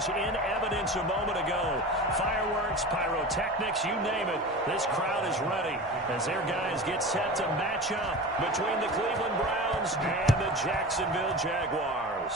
was in evidence a moment ago. Fireworks, pyrotechnics, you name it. This crowd is ready as their guys get set to match up between the Cleveland Browns and the Jacksonville Jaguars.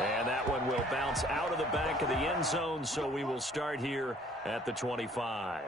And that one will bounce out of the back of the end zone, so we will start here at the 25.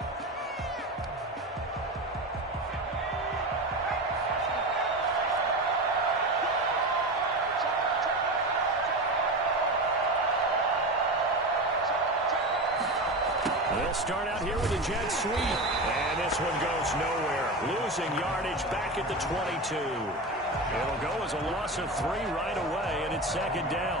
They'll start out here with a jet sweep. And this one goes nowhere. Losing yardage back at the 22. It'll go as a loss of 3 right away, and it's second down.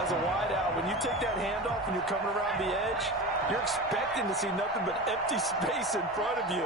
As a wideout, when you take that handoff and you're coming around the edge, you're expecting to see nothing but empty space in front of you.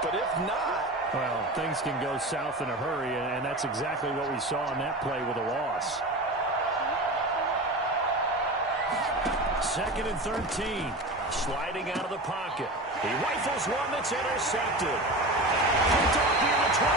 But if not... Well, things can go south in a hurry, and that's exactly what we saw on that play with a loss. Second and 13. Sliding out of the pocket. He rifles one that's intercepted. Picked off near the 29.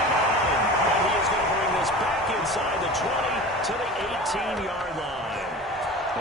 And he is going to bring this back inside the 20 to the 18-yard line.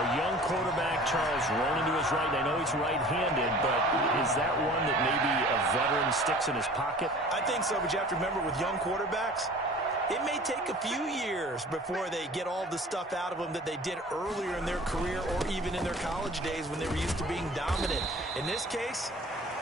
A young quarterback, Charles, rolling to his right. I know he's right-handed, but is that one that maybe a veteran sticks in his pocket? I think so, but you have to remember with young quarterbacks, it may take a few years before they get all the stuff out of them that they did earlier in their career or even in their college days when they were used to being dominant. In this case,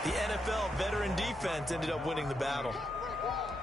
the NFL veteran defense ended up winning the battle.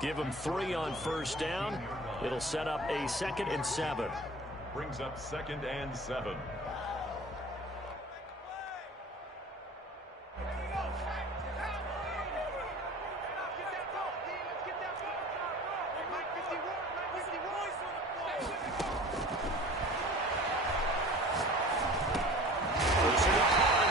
Give them 3 on first down. It'll set up a 2nd and 7. Brings up 2nd and 7.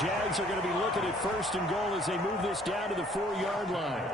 Jags are going to be looking at 1st and goal as they move this down to the 4-yard line.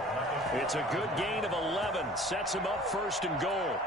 It's a good gain of 11. Sets them up 1st and goal.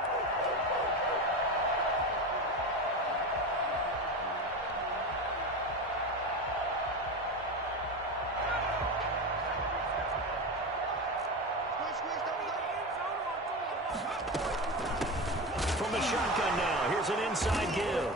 From the shotgun now, here's an inside give.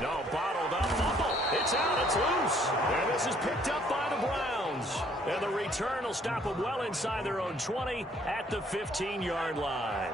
No, bottled up, fumble. It's out, it's loose. And this is picked up by the Browns. And the return will stop them well inside their own 20 at the 15-yard line.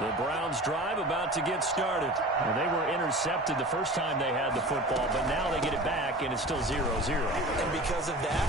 The Browns drive about to get started. Well, they were intercepted the first time they had the football, but now they get it back, and it's still 0-0. And because of that,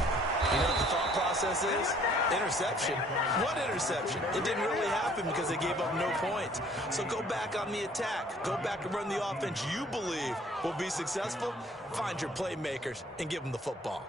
you know what the thought process is? Interception. What interception? It didn't really happen because they gave up no points. So go back on the attack. Go back and run the offense you believe will be successful. Find your playmakers and give them the football.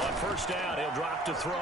On first down, he'll drop to throw.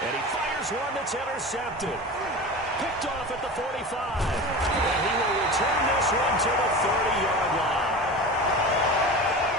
And he fires one that's intercepted. Picked off at the 45. And he will return this one to the 30-yard line.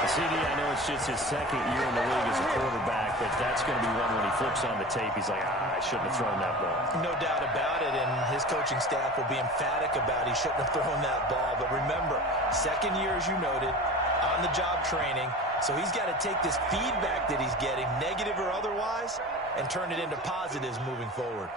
CD, I know it's just his 2nd year in the league as a quarterback, but that's going to be one when he flips on the tape. He's like, I shouldn't have thrown that ball. No doubt about it, and his coaching staff will be emphatic about he shouldn't have thrown that ball. But remember, 2nd year, as you noted, on-the-job training. So he's got to take this feedback that he's getting, negative or otherwise, and turn it into positives moving forward.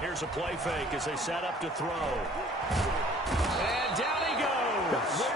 Here's a play fake as they set up to throw. And down he goes.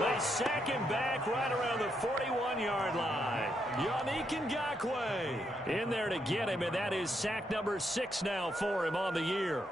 They sack him back right around the 41-yard line. Yannick Ngakoue in there to get him, and that is sack number 6 now for him on the year.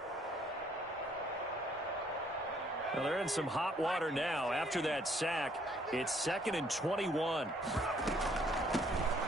Well, they're in some hot water now. After that sack, it's 2nd and 21.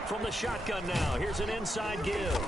From the shotgun now, here's an inside give.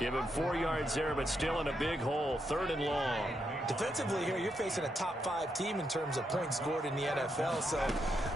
Give him 4 yards there, but still in a big hole. 3rd and long. Defensively here, you're facing a top-5 team in terms of points scored in the NFL. So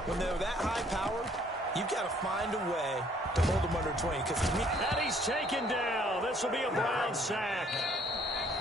when they're that high-powered, you've got to find a way to hold them under 20. Because to me, and he's taken down. This will be a Brown sack.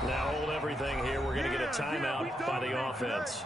Now hold everything here. We're going to get a timeout by the offense.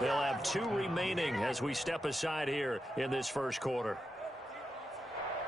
They'll have 2 remaining as we step aside here in this first quarter.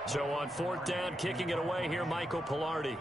So on 4th down, kicking it away here, Michael Palardy.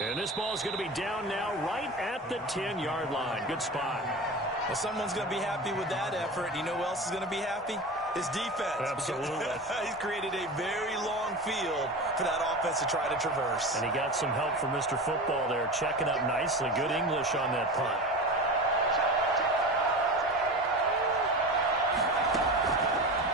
And this ball is going to be down now right at the 10-yard line. Good spot. Well, someone's going to be happy with that effort. You know who else is going to be happy? His defense. Absolutely. He's created a very long field for that offense to try to traverse. And he got some help from Mr. Football there, checking up nicely. Good English on that punt.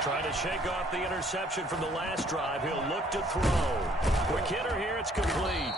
Trying to shake off the interception from the last drive. He'll look to throw. Quick hitter here. It's complete.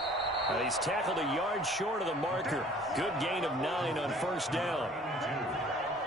He's tackled a yard short of the marker. Good gain of 9 on 1st down.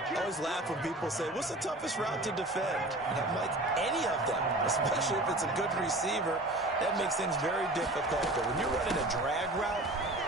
I always laugh when people say, what's the toughest route to defend? And I'm like, any of them, especially if it's a good receiver. That makes things very difficult. But when you're running a drag route,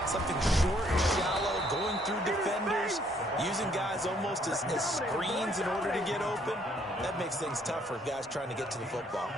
something short and shallow, going through defenders, using guys almost as screens in order to get open, that makes things tough for guys trying to get to the football.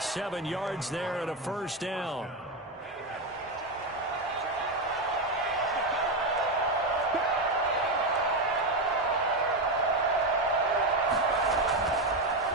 7 yards there and a 1st down.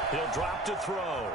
He'll drop to throw.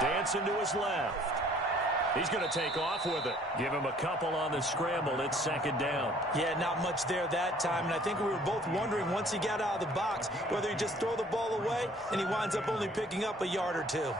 Dancing to his left. He's going to take off with it. Give him a couple on the scramble. It's 2nd down. Yeah, not much there that time. And I think we were both wondering once he got out of the box whether he just throw the ball away and he winds up only picking up a yard or 2.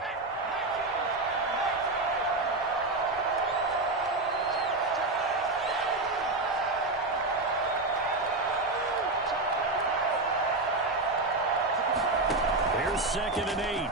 Here's 2nd and 8.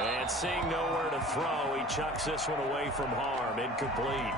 And seeing nowhere to throw, he chucks this one away from harm. Incomplete.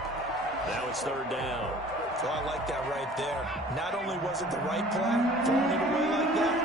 Now it's 3rd down. So I like that right there. Not only was it the right play, throwing it away like that,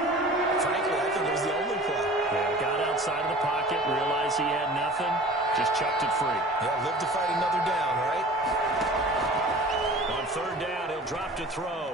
frankly, I think it was the only play. Yeah, got outside of the pocket, realized he had nothing, just chucked it free. Yeah, live to fight another down, right? On 3rd down, he'll drop to throw.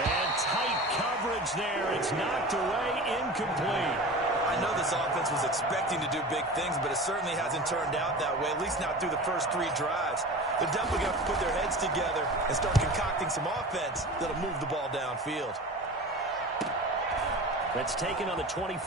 And tight coverage there. It's knocked away, incomplete. I know this offense was expecting to do big things, but it certainly hasn't turned out that way, at least not through the first 3 drives. They're definitely going to have to put their heads together and start concocting some offense that'll move the ball downfield. It's taken on the 25.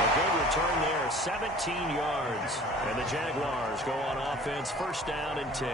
A good return there, 17 yards. And the Jaguars go on offense, 1st down and 10.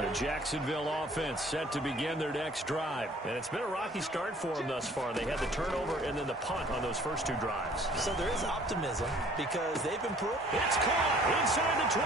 The Jacksonville offense set to begin their next drive. And it's been a rocky start for them thus far. They had the turnover and then the punt on those first 2 drives. So there is optimism because they've improved. It's caught inside the 25.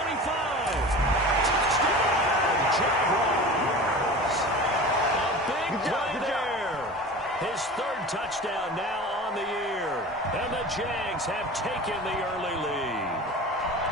Touchdown, Jaguars. A big play there. His 3rd touchdown now on the year. And the Jags have taken the early lead.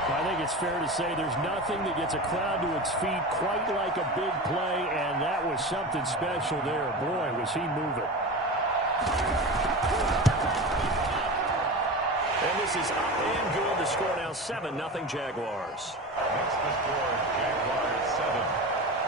I think it's fair to say there's nothing that gets a crowd to its feet quite like a big play, and that was something special there. Boy, was he moving. And this is up and good. The score now 7-0 Jaguars. That's the score, Jaguars 7,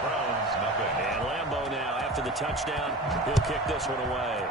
Browns nothing. And Lambeau now, after the touchdown, he'll kick this one away.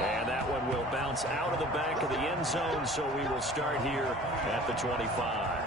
And that one will bounce out of the back of the end zone, so we will start here at the 25.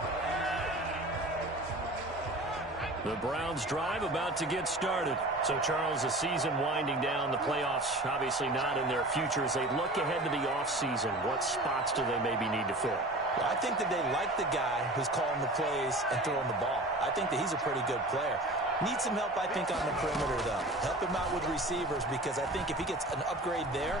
The Browns drive about to get started. So, Charles, the season winding down, the playoffs obviously not in their future. As they look ahead to the offseason, what spots do they maybe need to fill? Well, I think that they like the guy who's calling the plays and throwing the ball. I think that he's a pretty good player. Needs some help, I think, on the perimeter, though. Help him out with receivers because I think if he gets an upgrade there,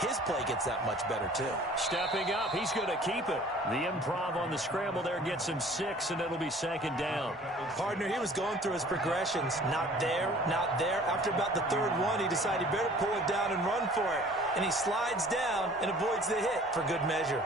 his play gets that much better, too. Stepping up, he's going to keep it. The improv on the scramble there gets him 6, and it'll be 2nd down. Partner, he was going through his progressions. Not there, not there. After about the 3rd one, he decided he better pull it down and run for it. And he slides down and avoids the hit for good measure.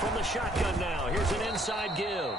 From the shotgun now, here's an inside give.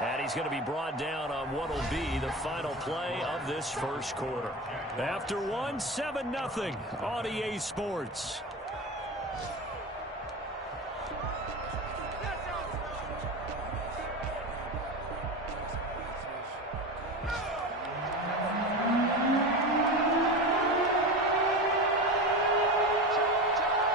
And he's going to be brought down on what will be the final play of this first quarter. After one, 7-0 on EA Sports.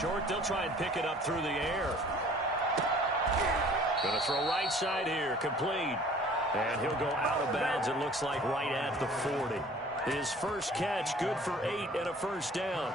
Short, they'll try and pick it up through the air. Going to throw right side here, complete. And he'll go out of bounds, it looks like, right at the 40. His first catch, good for 8 and a first down.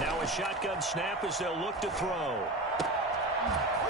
Now a shotgun snap as they'll look to throw.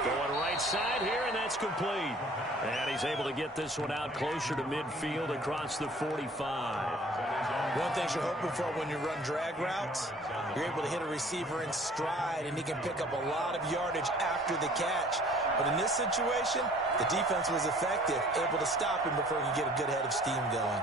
Going right side here, and that's complete. And he's able to get this one out closer to midfield across the 45. One thing you're hoping for when you run drag routes, you're able to hit a receiver in stride, and he can pick up a lot of yardage after the catch. But in this situation, the defense was effective, able to stop him before he could get a good head of steam going.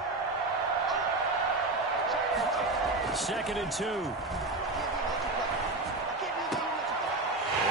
2nd and 2.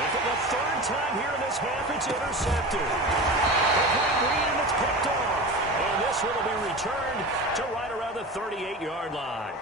For the third time here in this half, it's intercepted. And it's picked off. And this one will be returned to right around the 38-yard line.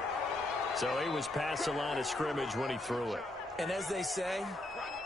So he was past the line of scrimmage when he threw it. And as they say,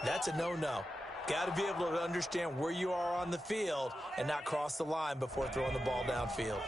that's a no-no. Got to be able to understand where you are on the field and not cross the line before throwing the ball downfield.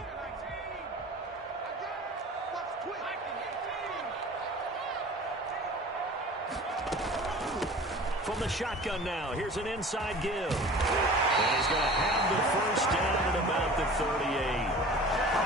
From the shotgun now, here's an inside give. And he's going to have the first down at about the 38.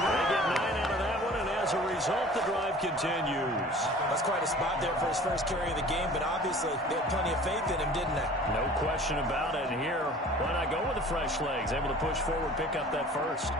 They get 9 out of that one, and as a result, the drive continues. That's quite a spot there for his first carry of the game, but obviously they had plenty of faith in him, didn't they? No question about it. And here, why not go with the fresh legs? Able to push forward, pick up that first.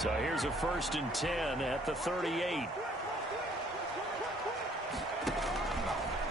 So here's a 1st and 10 at the 38.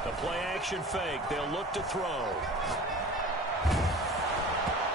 The play-action fake. They'll look to throw.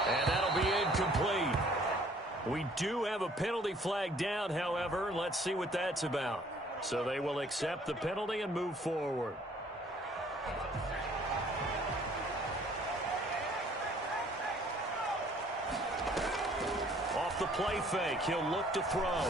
And that'll be incomplete. We do have a penalty flag down, however. Let's see what that's about. So they will accept the penalty and move forward. Off the play fake, he'll look to throw.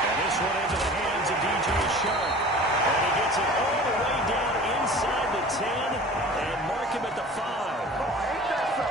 And this one into the hands of DJ Shark. And he gets it all the way down inside the 10 and mark him at the 5.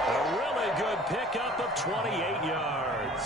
A really good pickup of 28 yards.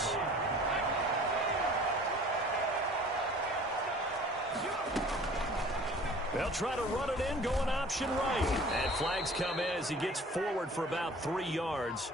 They'll try to run it in, going option right. And flags come in as he gets forward for about 3 yards.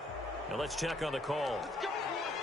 Now let's check on the call.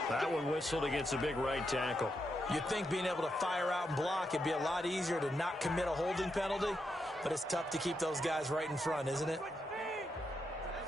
That one whistled against a big right tackle. You'd think being able to fire out and block, it'd be a lot easier to not commit a holding penalty, but it's tough to keep those guys right in front, isn't it?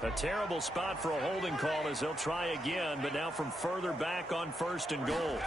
A terrible spot for a holding call as they'll try again, but now from further back on 1st and goal.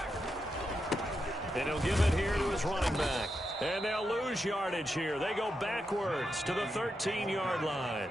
And he'll give it here to his running back. And they'll lose yardage here. They go backwards to the 13-yard line.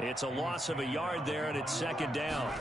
It's a loss of a yard there, and it's 2nd down.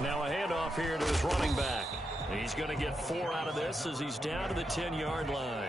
Now a handoff here to his running back. He's going to get 4 out of this as he's down to the 10-yard line.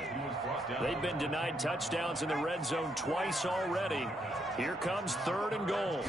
They've been denied touchdowns in the red zone twice already. Here comes 3rd and goal.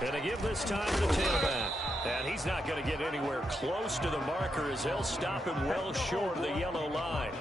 And they give this time to the tailback. And he's not going to get anywhere close to the marker as they'll stop him well short of the yellow line.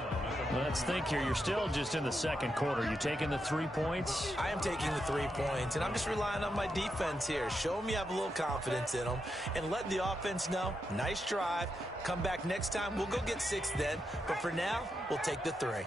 Let's think here. You're still just in the 2nd quarter. You taking the 3 points? I am taking the 3 points, and I'm just relying on my defense here. Show me I have a little confidence in them, and letting the offense know, nice drive. Come back next time. We'll go get 6 then, but for now, we'll take the 3.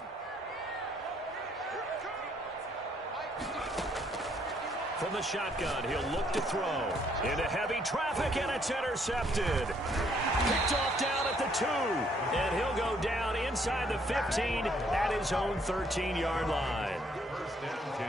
From the shotgun, he'll look to throw. Into heavy traffic, and it's intercepted. Picked off down at the 2. And he'll go down inside the 15 at his own 13-yard line.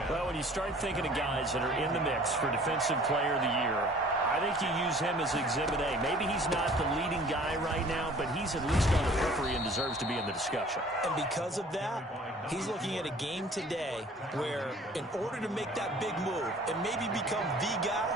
Well, when you start thinking of guys that are in the mix for Defensive Player of the Year, I think you use him as Exhibit A. Maybe he's not the leading guy right now, but he's at least on the periphery and deserves to be in the discussion. And because of that, he's looking at a game today where in order to make that big move and maybe become the guy,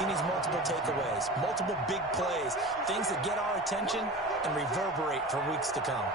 he needs multiple takeaways, multiple big plays, things that get our attention and reverberate for weeks to come.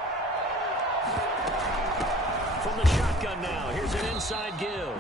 From the shotgun now, here's an inside give.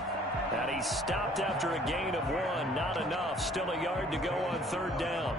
And he stopped after a gain of 1. Not enough. Still a yard to go on third down.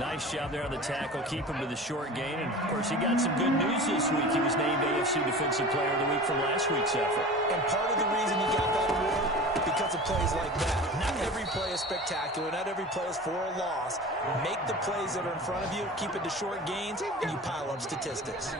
Nice job there on the tackle. Keep him to the short gain. And, of course, he got some good news this week. He was named AFC Defensive Player of the Week from last week's effort. And part of the reason he got that award, because of plays like that. Not every play is spectacular. Not every play is for a loss. Make the plays that are in front of you, keep it to short gains, and you pile up statistics.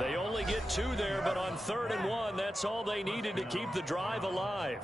They only get 2 there, but on 3rd and 1, that's all they needed to keep the drive alive.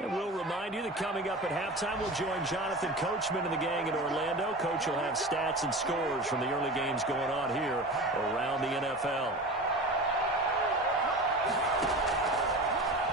And we'll remind you that coming up at halftime, we'll join Jonathan Coachman and the gang in Orlando. Coach will have stats and scores from the early games going on here around the NFL.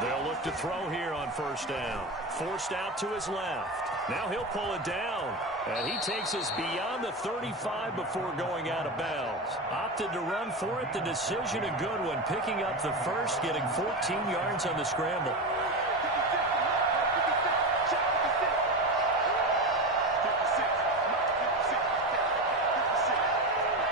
They'll look to throw here on first down. Forced out to his left. Now he'll pull it down. And he takes us beyond the 35 before going out of bounds. Opted to run for it. The decision a good one. Picking up the first, getting 14 yards on the scramble.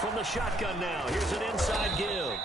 From the shotgun now, here's an inside give.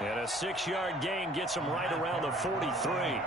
And a 6-yard gain gets him right around the 43.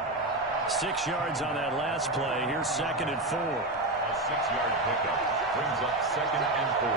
6 yards on that last play. Here's 2nd and 4. A 6-yard pickup brings up 2nd and 4.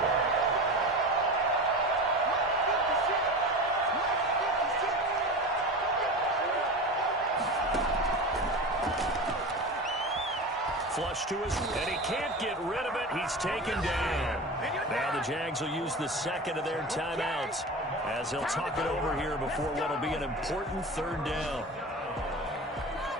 Flush to his, and he can't get rid of it. He's taken down. Now the Jags will use the 2nd of their timeouts as he'll talk it over here before what will be an important 3rd down.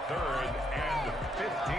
3rd and 15.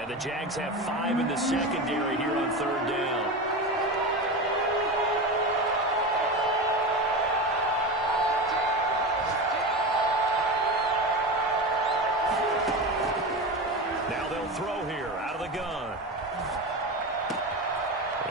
And the Jags have 5 in the secondary here on 3rd down. Throw here out of the gun.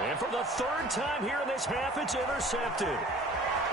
And for the 3rd time here in this half, it's intercepted.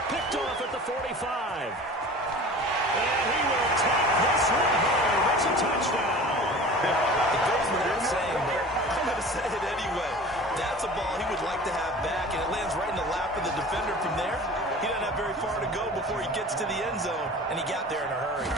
Picked off at the 45. And he will take this one home. It's a touchdown. It goes without saying, but I'm going to say it anyway. That's a ball he would like to have back, and it lands right in the lap of the defender from there. He doesn't have very far to go before he gets to the end zone, and he got there in a hurry.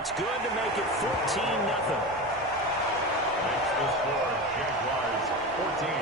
It's good to make it 14-0. Makes the score Jaguars 14,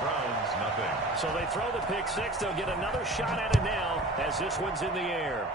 Browns nothing. So they throw the pick 6. They'll get another shot at it now as this one's in the air.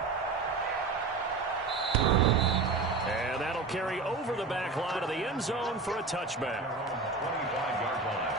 And that'll carry over the back line of the end zone for a touchback. 25-yard line.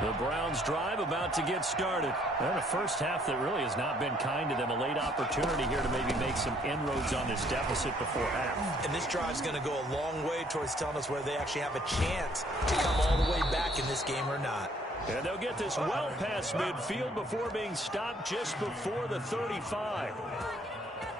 The Browns drive about to get started. And a first half that really has not been kind to them. A late opportunity here to maybe make some inroads on this deficit before half. And this drive's going to go a long way towards telling us whether they actually have a chance to come all the way back in this game or not. And they'll get this well past midfield before being stopped just before the 35.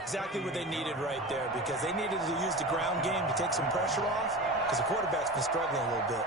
Exactly what they needed right there, because they needed to use the ground game to take some pressure off, because the quarterback's been struggling a little bit.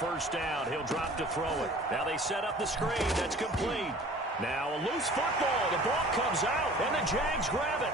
First down, he'll drop to throw it. Now they set up the screen. That's complete. Now a loose football. The ball comes out, and the Jags grab it.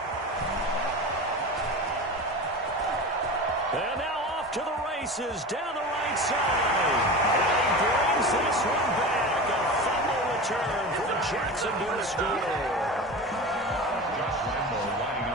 And now off to the races down the right side. And he brings this one back. A fumble return for the Jacksonville score.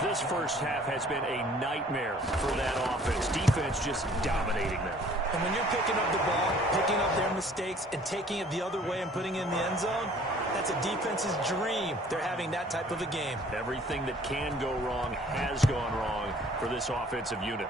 This first half has been a nightmare for that offense. Defense just dominating them. And when you're picking up the ball, picking up their mistakes, and taking it the other way and putting it in the end zone, that's a defense's dream. They're having that type of a game. Everything that can go wrong has gone wrong for this offensive unit.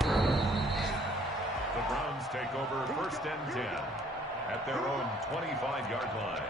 The Browns take over 1st and 10 at their own 25-yard line.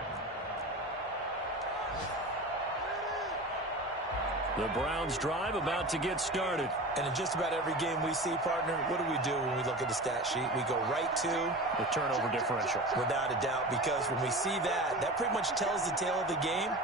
The Browns drive about to get started. And in just about every game we see, partner, what do we do when we look at the stat sheet? We go right to the turnover differential. Without a doubt, because when we see that, that pretty much tells the tale of the game.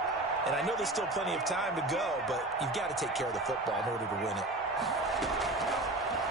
And I know there's still plenty of time to go, but you've got to take care of the football in order to win it.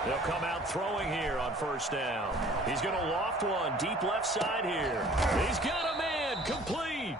They'll come out throwing here on first down. He's going to loft one deep left side here. He's got a man complete.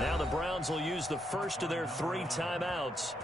Now the Browns will use the first of their 3 timeouts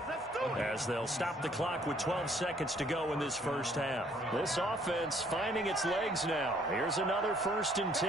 as they'll stop the clock with 12 seconds to go in this first half. This offense finding its legs now. Here's another 1st and 10.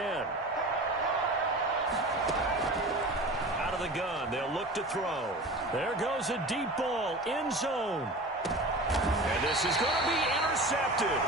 Out of the gun, they'll look to throw. There goes a deep ball, end zone. And this is going to be intercepted.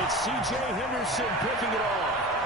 It's C.J. Henderson picking it off.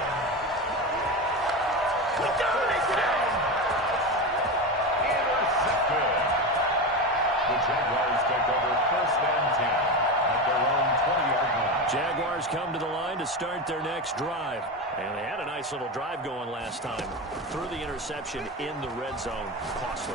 Jaguars take over 1st and 10 at their own 20-yard line. Jaguars come to the line to start their next drive. And they had a nice little drive going last time. Threw the interception in the red zone. Costly.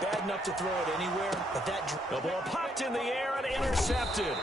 Bad enough to throw it anywhere, but the ball popped in the air and intercepted.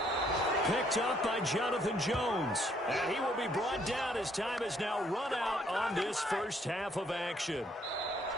Picked up by Jonathan Jones. And he will be brought down as time is now run out on this first half of action.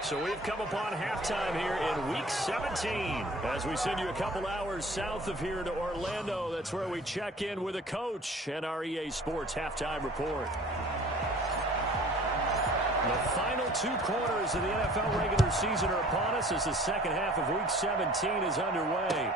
So we've come upon halftime here in Week 17 as we send you a couple hours south of here to Orlando. That's where we check in with a coach and our EA Sports Halftime Report. The final 2 quarters of the NFL regular season are upon us as the second half of Week 17 is underway.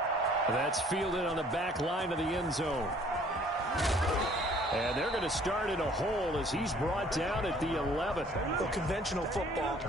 That's fielded on the back line of the end zone. And they're going to start in a hole as he's brought down at the 11. Well, conventional football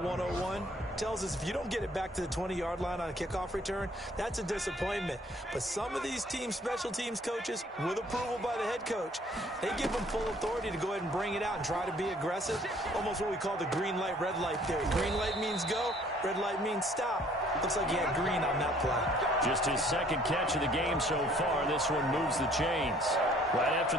101, tells us if you don't get it back to the 20-yard line on a kickoff return, that's a disappointment. But some of these special teams coaches, with approval by the head coach, they give them full authority to go ahead and bring it out and try to be aggressive. Almost what we call the green light, red light theory. Green light means go, red light means stop. Looks like he had green on that play. Just his second catch of the game so far. This one moves the chains. Right after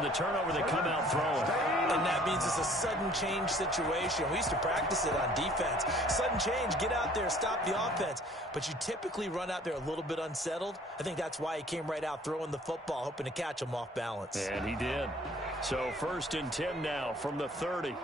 the turnover, they come out throwing. And that means it's a sudden change situation. We used to practice it on defense. Sudden change, get out there, stop the offense. But you typically run out there a little bit unsettled. I think that's why he came right out throwing the football, hoping to catch him off balance. And he did. So 1st and 10 now from the 30.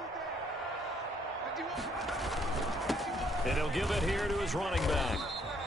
And he'll give it here to his running back.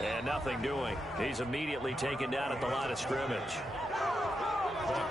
And nothing doing. He's immediately taken down at the line of scrimmage.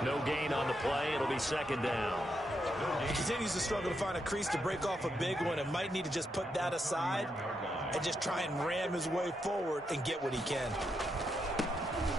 No gain on the play. It'll be 2nd down. He continues to struggle to find a crease to break off a big one and might need to just put that aside and just try and ram his way forward and get what he can.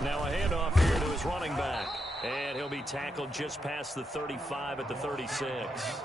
Now a handoff here to his running back. And he'll be tackled just past the 35 at the 36.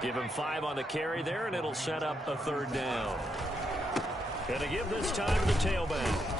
Give him 5 on the carry there, and it'll set up a 3rd down. And to give this time to the tailback.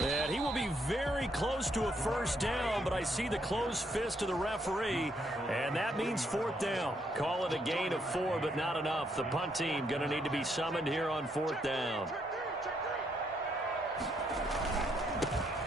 And he will be very close to a 1st down, but I see the closed fist of the referee, and that means 4th down. Call it a gain of 4, but not enough. The punt team going to need to be summoned here on 4th down.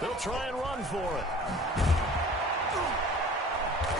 They'll try and run for it.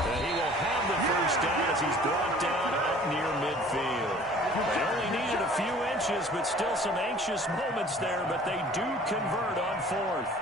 And he will have the 1st down as he's brought down out near midfield. They only needed a few inches, but still some anxious moments there, but they do convert on 4th.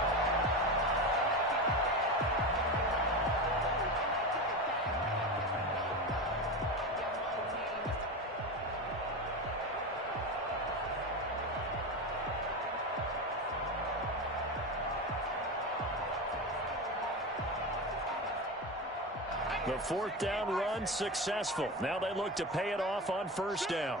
The 4th down run successful. Now they look to pay it off on 1st down.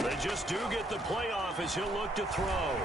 They just do get the playoff as he'll look to throw.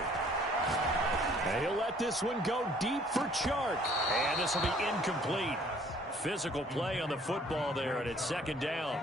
And he'll let this one go deep for Chark. And this will be incomplete. Physical play on the football there, and it's 2nd down.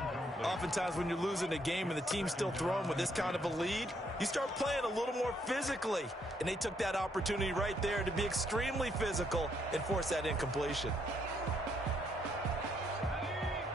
Oftentimes when you're losing a game and the team's still throwing with this kind of a lead, you start playing a little more physically. And they took that opportunity right there to be extremely physical and force that incompletion.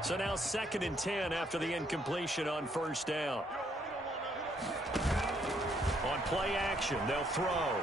So now 2nd and 10 after the incompletion on 1st down. On play action, they'll throw.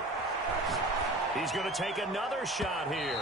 He's going to take another shot here.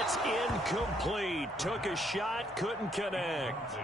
It's incomplete. Took a shot, couldn't connect.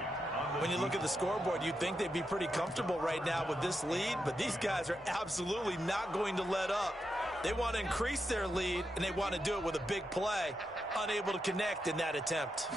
When you look at the scoreboard, you'd think they'd be pretty comfortable right now with this lead, but these guys are absolutely not going to let up. They want to increase their lead, and they want to do it with a big play. Unable to connect in that attempt.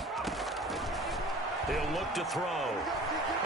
He'll look to throw.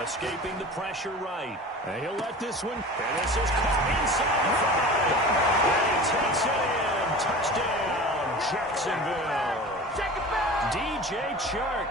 Escaping the pressure right. And he'll let this one. And this is caught inside the 5. And he takes it in. Touchdown, Jacksonville. DJ Chark.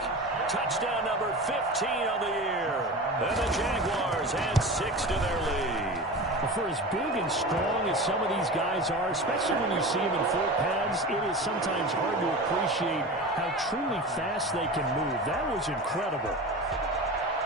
Touchdown number 15 on the year. And the Jaguars add 6 to their lead. For as big and strong as some of these guys are, especially when you see them in full pads, it is sometimes hard to appreciate how truly fast they can move. That was incredible.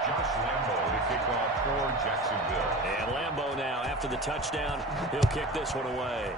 Josh Lambo to kick off for Jacksonville. And Lambo now, after the touchdown, he'll kick this one away.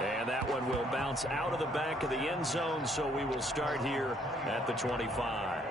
And that one will bounce out of the back of the end zone, so we will start here at the 25.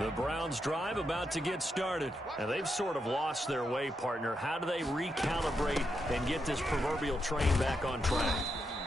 The Browns drive about to get started. And they've sort of lost their way, partner. How do they recalibrate and get this proverbial train back on track?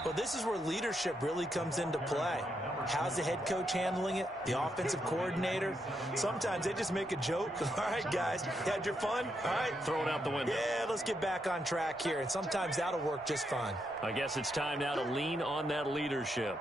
Well, this is where leadership really comes into play. How's the head coach handling it? The offensive coordinator? Sometimes they just make a joke. All right, guys, you had your fun? All right. Throw it out the window. Yeah, let's get back on track here. And sometimes that'll work just fine. I guess it's time now to lean on that leadership.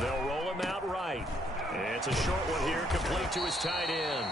They'll roll him out right. It's a short one here, complete to his tight end.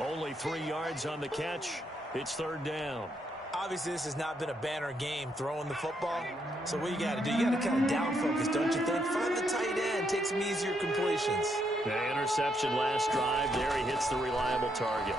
Only 3 yards on the catch. It's third down. Obviously, this has not been a banner game throwing the football. So what you got to do, you got to kind of down focus, don't you think? Find the tight end, take some easier completions. The interception last drive. There he hits the reliable target.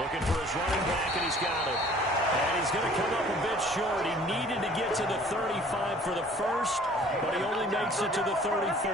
Looking for his running back, and he's got it. And he's going to come up a bit short. He needed to get to the 35 for the first, but he only makes it to the 34.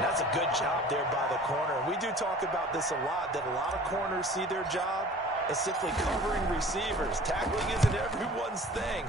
That's a good job there by the corner. We do talk about this a lot, that a lot of corners see their job as simply covering receivers. Tackling isn't everyone's thing.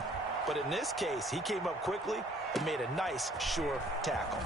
But in this case, he came up quickly and made a nice, sure tackle.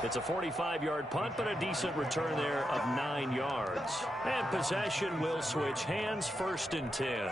It's a 45-yard punt, but a decent return there of 9 yards. And possession will switch hands, 1st and 10.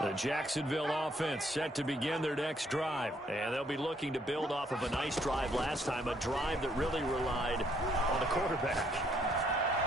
The Jacksonville offense set to begin their next drive. And they'll be looking to build off of a nice drive last time, a drive that really relied on the quarterback.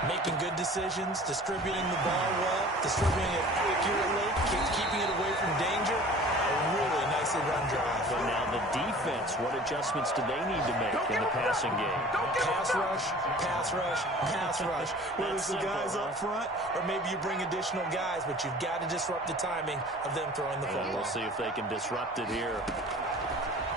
Making good decisions, distributing the ball well, distributing it accurately, keeping it away from danger. A really nicely run drive. But now the defense, what adjustments do they need to make in the passing game? Pass rush, pass rush, pass rush. Whether it's the guys up front or maybe you bring additional guys, but you've got to disrupt the timing of them throwing the football. And we'll see if they can disrupt it here.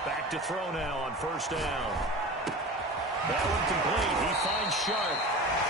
Back to throw now on 1st down. That one complete. He finds Sharp.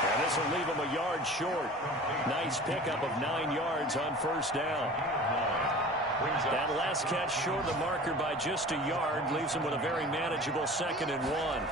And this will leave him a yard short. Nice pickup of 9 yards on 1st down. That last catch short of the marker by just a yard leaves him with a very manageable 2nd and 1.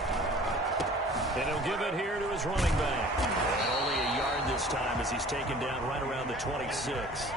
And he'll give it here to his running back. And only a yard this time as he's taken down right around the 26.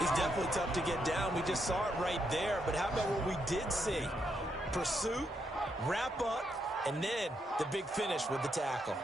He's definitely tough to get down. We just saw it right there. But how about what we did see? Pursuit, wrap up, and then the big finish with the tackle.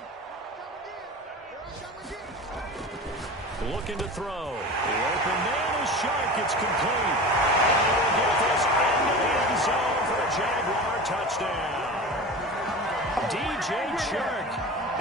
Looking to throw. The open man is Shark. It's complete. And he will get this into the end zone for a Jaguar touchdown. DJ Chark,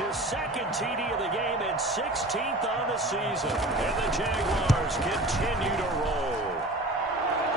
his 2nd TD of the game and 16th on the season. And the Jaguars continue to roll.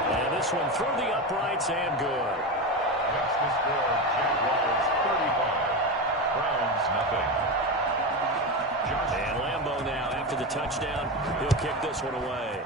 And this one through the uprights and good. That's the score. Jaguars 35. Browns nothing. And Lambo now, after the touchdown, he'll kick this one away.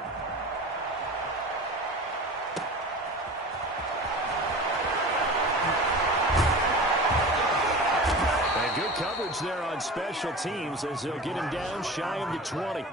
And good coverage there on special teams as they'll get him down shy of the 20.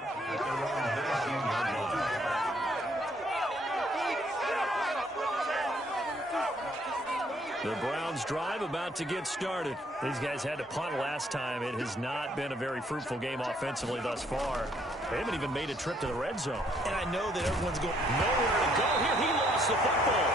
The Browns drive about to get started. These guys had to punt last time. It has not been a very fruitful game offensively thus far. They haven't even made a trip to the red zone. And I know that everyone's going nowhere to go here. He lost the football.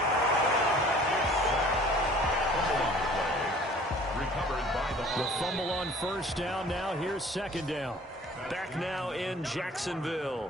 The fumble on first down. Now here's second down. Back now in Jacksonville.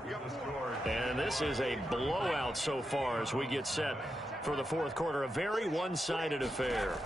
And this is a blowout so far as we get set for the fourth quarter. A very one-sided affair.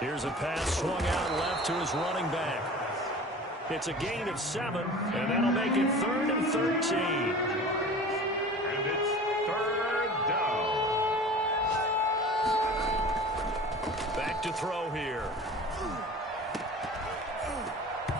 Here's a pass swung out left to his running back. It's a gain of 7, and that'll make it 3rd and 13. And it's 3rd down. Back to throw here.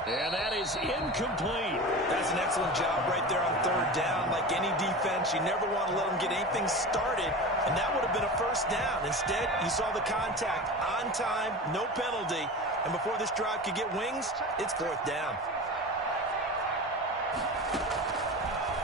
And that is incomplete. That's an excellent job right there on 3rd down. Like any defense, you never want to let them get anything started, and that would have been a first down. Instead, you saw the contact on time, no penalty, and before this drive could get wings, it's 4th down.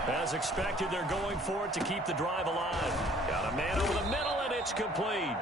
As expected, they're going for it to keep the drive alive. Got a man over the middle, and it's complete.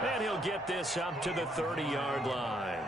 And he'll get this up to the 30-yard line.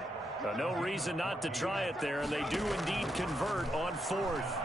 No reason not to try it there, and they do indeed convert on 4th.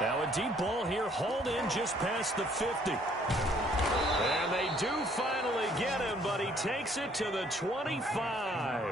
Now a deep ball here, hauled in just past the 50. And they do finally get him, but he takes it to the 25.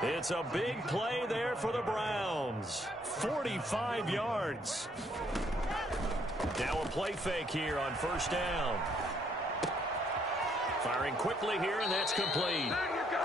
It's a big play there for the Browns. 45 yards. Now a play fake here on first down. Firing quickly here, and that's complete.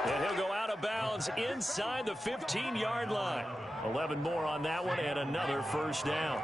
And he'll go out of bounds inside the 15-yard line. 11 more on that one, and another first down.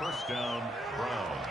First down, Browns.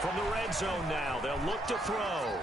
From the red zone now, they'll look to throw.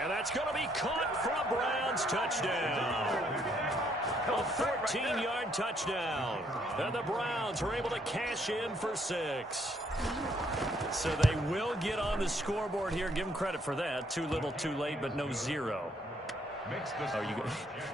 And that's going to be caught for a Browns touchdown. A 14-yard touchdown. And the Browns are able to cash in for 6. So they will get on the scoreboard here. Give them credit for that. Too little, too late, but no 0. Oh,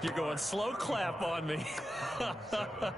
you're going slow clap on me.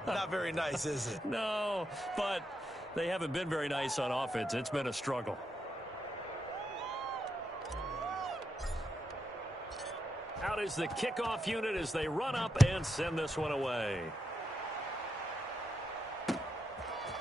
Not very nice, is it? No, but they haven't been very nice on offense. It's been a struggle. Out is the kickoff unit as they run up and send this one away.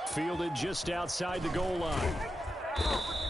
Fielded just outside the goal line.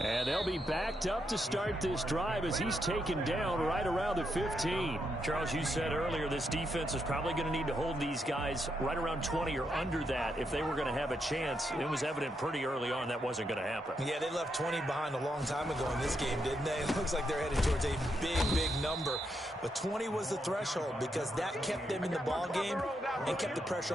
And they'll be backed up to start this drive as he's taken down right around the 15. Charles, you said earlier this defense is probably going to need to hold these guys right around 20 or under that if they were going to have a chance. It was evident pretty early on that wasn't going to happen. Yeah, they left 20 behind a long time ago in this game, didn't they? It looks like they're headed towards a big number. But 20 was the threshold because that kept them in the ball game and kept the pressure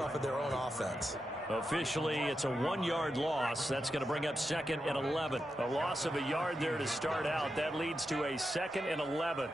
off of their own offense. Officially, it's a 1-yard loss. That's going to bring up 2nd and 11. A loss of a yard there to start out. That leads to a 2nd and 11.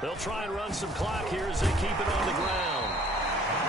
They'll try and run some clock here as they keep it on the ground.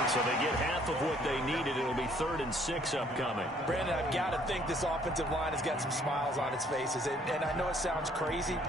So they get half of what they needed. It'll be 3rd and 6 upcoming. Brandon, I've got to think this offensive line has got some smiles on its faces. And I know it sounds crazy,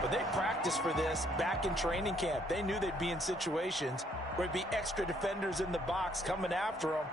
but they practiced for this back in training camp. They knew they'd be in situations where it'd be extra defenders in the box coming after them,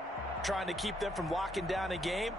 trying to keep them from locking down a game.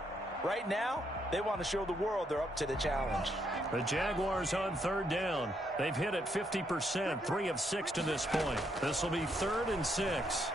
Right now, they want to show the world they're up to the challenge. The Jaguars on 3rd down. They've hit it 50%, 3 of 6 to this point. This will be 3rd and 6.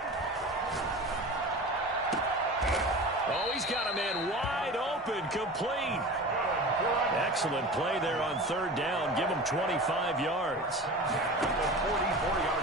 Oh, he's got a man wide open, complete. Excellent play there on 3rd down. Give him 25 yards.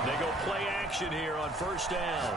They go play action here on first down.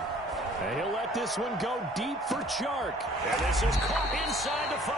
And he'll let this one go deep for Chark. And this is caught inside the 5.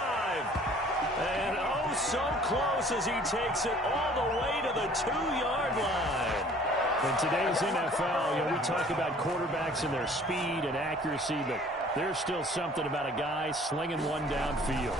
And oh, so close as he takes it all the way to the 2-yard line. In today's NFL, we talk about quarterbacks and their speed and accuracy, but there's still something about a guy slinging one downfield.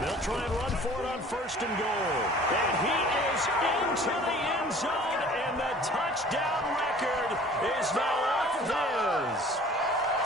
They'll try and run for it on 1st and goal. And he is into the end zone, and the touchdown record is now off his.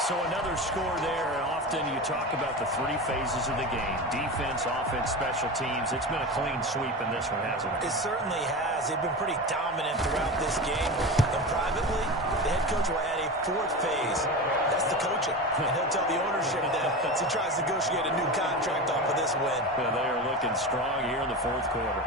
So another score there. Often you talk about the three phases of the game: defense, offense, special teams. It's been a clean sweep in this one, hasn't it? It certainly has. They've been pretty dominant throughout this game. And privately, the head coach will add a fourth phase. That's the coaching. And he'll tell the ownership that as he tries to negotiate a new contract off of this win. Well, they are looking strong here in the fourth quarter.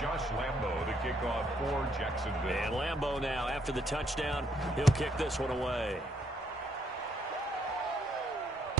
Josh Lambo, the kickoff for Jacksonville. And Lambo now, after the touchdown, he'll kick this one away.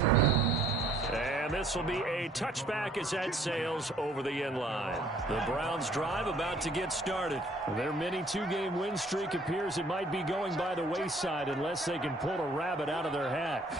And this will be a touchback as that sails over the end line. The Browns drive about to get started. Their mini two-game win streak appears it might be going by the wayside unless they can pull a rabbit out of their hat.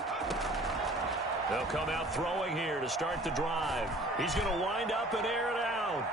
They'll come out throwing here to start the drive. He's going to wind up and air it out.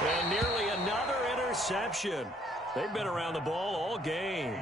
And nearly another interception. They've been around the ball all game.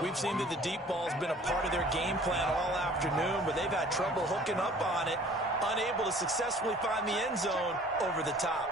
We've seen that the deep ball's been a part of their game plan all afternoon, but they've had trouble hooking up on it, unable to successfully find the end zone over the top.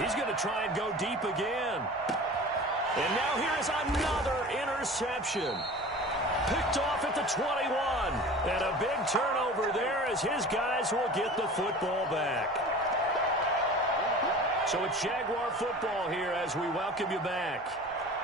He's going to try and go deep again. And now here is another interception. Picked off at the 21. And a big turnover there as his guys will get the football back. So it's Jaguar football here as we welcome you back.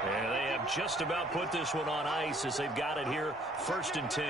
And they have just about put this one on ice as they've got it here, 1st and 10.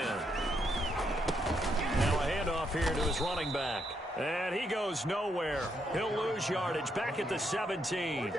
Now a handoff here to his running back. And he goes nowhere. He'll lose yardage back at the 17.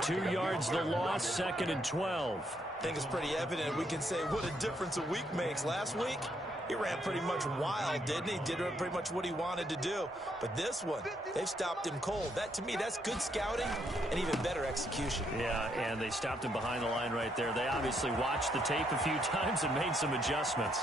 2 yards the loss, 2nd and 12. I think it's pretty evident. We can say what a difference a week makes. Last week, he ran pretty much wild, didn't he? Did pretty much what he wanted to do. But this one, they've stopped him cold. That, to me, that's good scouting and even better execution. Yeah, and they stopped him behind the line right there. They obviously watched the tape a few times and made some adjustments.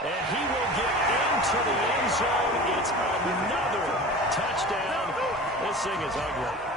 And he will get into the end zone. It's another touchdown. This thing is ugly.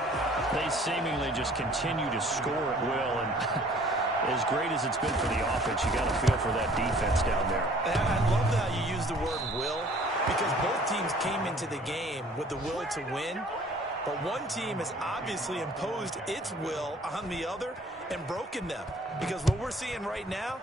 They seemingly just continue to score at will, and as great as it's been for the offense, you got to feel for that defense down there. And I love how you use the word will, because both teams came into the game with the will to win, but one team has obviously imposed its will on the other and broken them, because what we're seeing right now,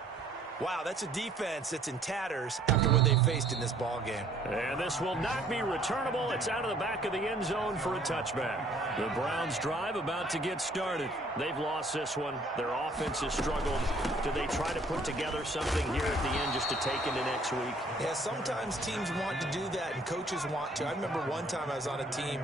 wow, that's a defense that's in tatters after what they faced in this ball game. And this will not be returnable. It's out of the back of the end zone for a touchback. The Browns drive about to get started. They've lost this one. Their offense has struggled. Do they try to put together something here at the end just to take into next week? Yeah, sometimes teams want to do that and coaches want to. I remember one time I was on a team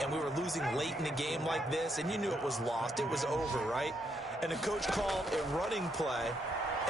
and we were losing late in the game like this, and you knew it was lost. It was over, right? And the coach called a running play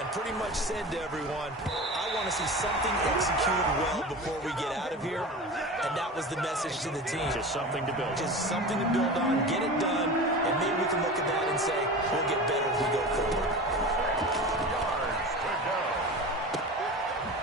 and pretty much said to everyone, I want to see something executed well before we get out of here. And that was the message to the team. Just something to build. Just something to build on, get it done, and maybe we can look at that and say, we'll get better as we go forward.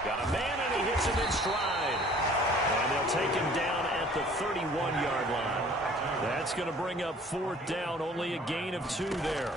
Got a man, and he hits him in stride. And they'll take him down at the 31-yard line. That's going to bring up 4th down, only a gain of 2 there.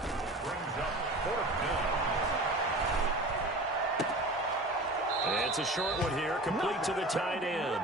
It's a short one here, complete to the tight end.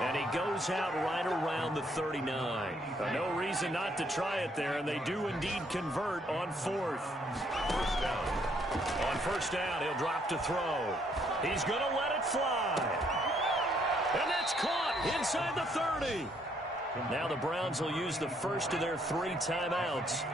And he goes out right around the 39. No reason not to try it there, and they do indeed convert on 4th. On 1st down, he'll drop to throw. He's going to let it fly. And that's caught inside the 30. Now the Browns will use the first of their 3 timeouts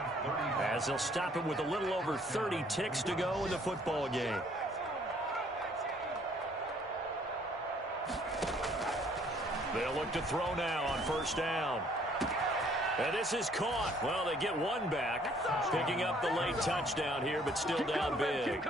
as they'll stop it with a little over 30 ticks to go in the football game. They'll look to throw now on 1st down. And this is caught. Well, they get one back, picking up the late touchdown here, but still down big.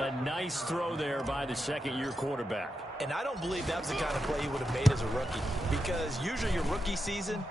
A nice throw there by the 2nd-year quarterback. And I don't believe that was the kind of play he would have made as a rookie, because usually your rookie season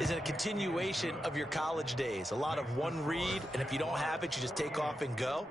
is a continuation of your college days. A lot of one read, and if you don't have it, you just take off and go.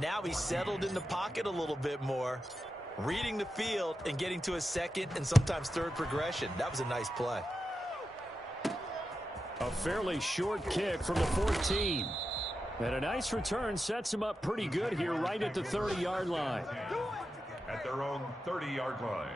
Now he's settled in the pocket a little bit more, reading the field and getting to his 2nd and sometimes 3rd progression. That was a nice play. A fairly short kick from the 14. And a nice return sets him up pretty good here right at the 30-yard line. At their own 30-yard line.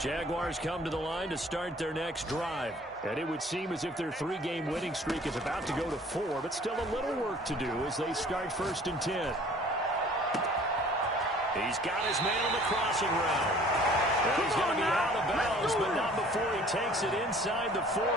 Jaguars come to the line to start their next drive. And it would seem as if their 3-game winning streak is about to go to 4, but still a little work to do as they start 1st and 10. He's got his man on the crossing route. And he's going to be out of bounds, but not before he takes it inside the 40.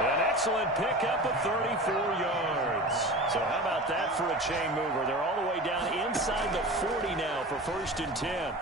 An excellent pickup of 34 yards. So how about that for a chain mover? They're all the way down inside the 40 now for 1st and 10.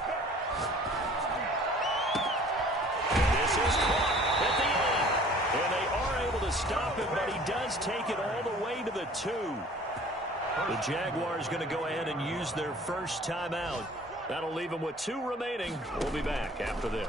This is caught at the end. And they are able to stop him, but he does take it all the way to the 2. The Jaguars going to go ahead and use their first timeout. That'll leave them with 2 remaining. We'll be back after this.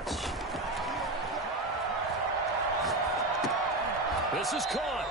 This is caught.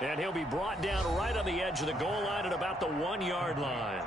And he'll be brought down right on the edge of the goal line at about the 1-yard line.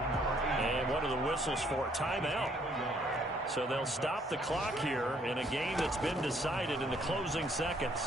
And what are the whistles for? Timeout. So they'll stop the clock here in a game that's been decided in the closing seconds.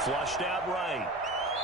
Flushed out right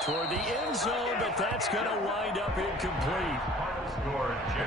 toward the end zone, but that's going to wind up incomplete.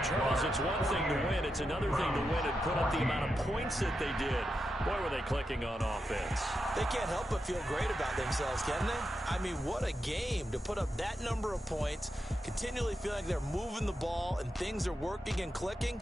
Charles, it's one thing to win. It's another thing to win and put up the amount of points that they did. Boy, were they clicking on offense. They can't help but feel great about themselves, can they? I mean, what a game to put up that number of points, continually feel like they're moving the ball and things are working and clicking.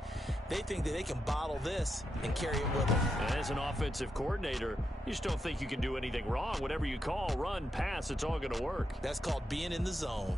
They think that they can bottle this and carry it with them. And as an offensive coordinator, you just don't think you can do anything wrong. Whatever you call, run, pass, it's all going to work. That's called being in the zone.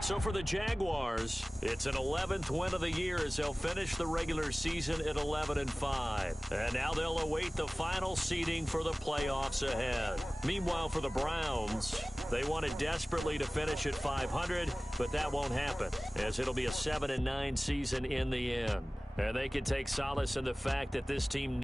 So for the Jaguars, it's an 11th win of the year as they'll finish the regular season at 11-5. And now they'll await the final seeding for the playoffs ahead. Meanwhile, for the Browns, they wanted desperately to finish at 500, but that won't happen as it'll be a 7-9 season in the end. And they can take solace in the fact that this team